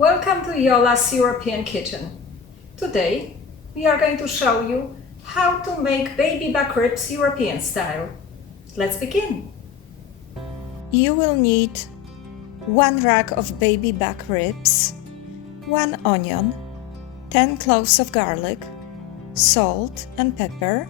Welcome to Yola's European Kitchen. Today we are going to show you how to make baby back ribs European style. Let's begin. You will need 1 rack of baby back ribs, 1 onion, 10 cloves of garlic, salt and pepper,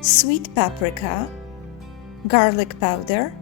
sweet paprika, garlic powder,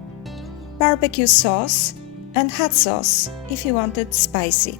barbecue sauce, and hot sauce if you want it spicy.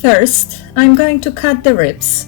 First, I'm going to cut the ribs.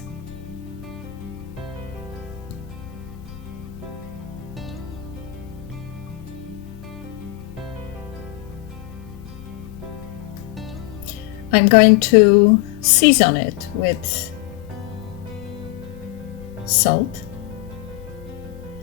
I'm going to season it with salt.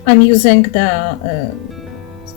I'm using the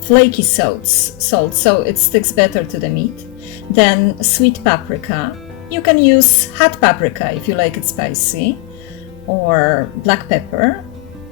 flaky salt so it sticks better to the meat. Then sweet paprika. You can use hot paprika if you like it spicy, or black pepper.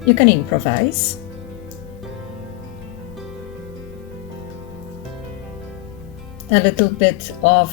You can improvise. A little bit of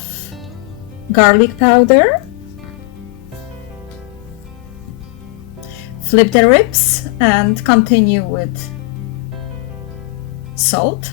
garlic powder. Flip the ribs and continue with salt,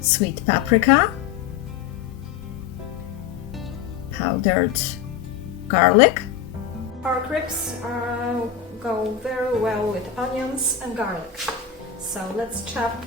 sweet paprika, powdered garlic. Pork ribs go very well with onions and garlic. So let's chop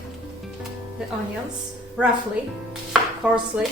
the onions roughly, coarsely.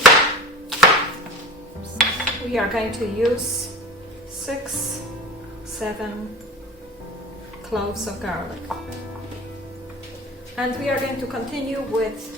We are going to use 6-7 cloves of garlic. And we are going to continue with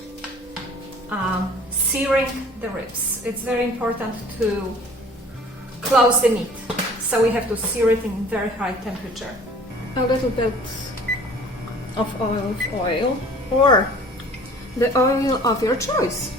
searing the ribs. It's very important to close the meat, so we have to sear it in very high temperature. A little bit of olive oil, or the oil of your choice.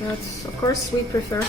But of course we prefer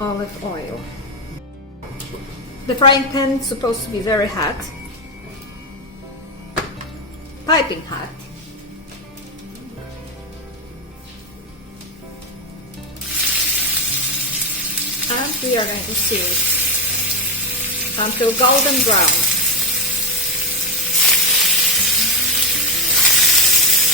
olive oil. The frying pan is supposed to be very hot, piping hot. And we are going to sear it until golden brown.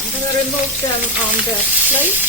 I'm going to remove them on the plate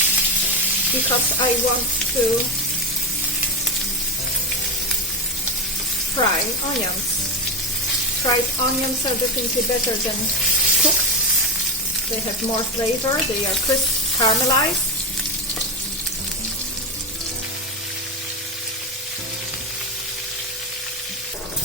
because I want to fry onions. Fried onions are definitely better than cooked. They have more flavor, they are crisp, caramelized.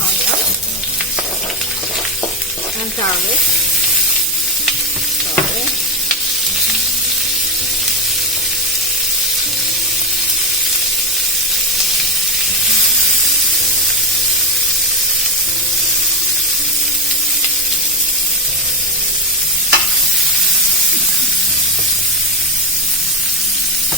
Onion and garlic.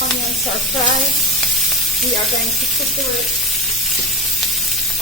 Onions are fried. We are going to put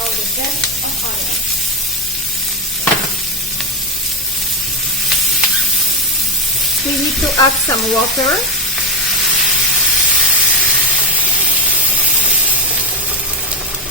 all the zest of onions. We need to add some water.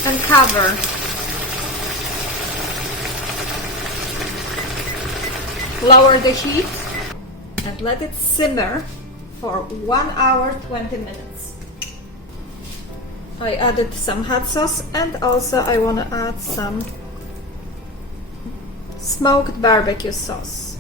And cover. Lower the heat and let it simmer for 1 hour 20 minutes. I added some hot sauce, and also I want to add some smoked barbecue sauce.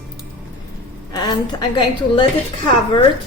And I'm going to let it covered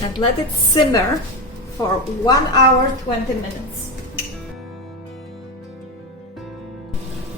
and let it simmer for 1 hour 20 minutes.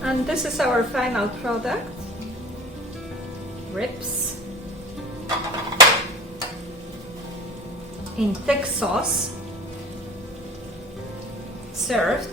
And this is our final product. Ribs in thick sauce. served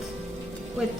with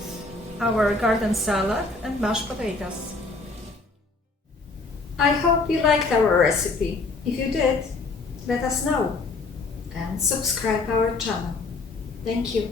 our garden salad and mashed potatoes. I hope you liked our recipe. If you did, let us know and subscribe our channel. Thank you.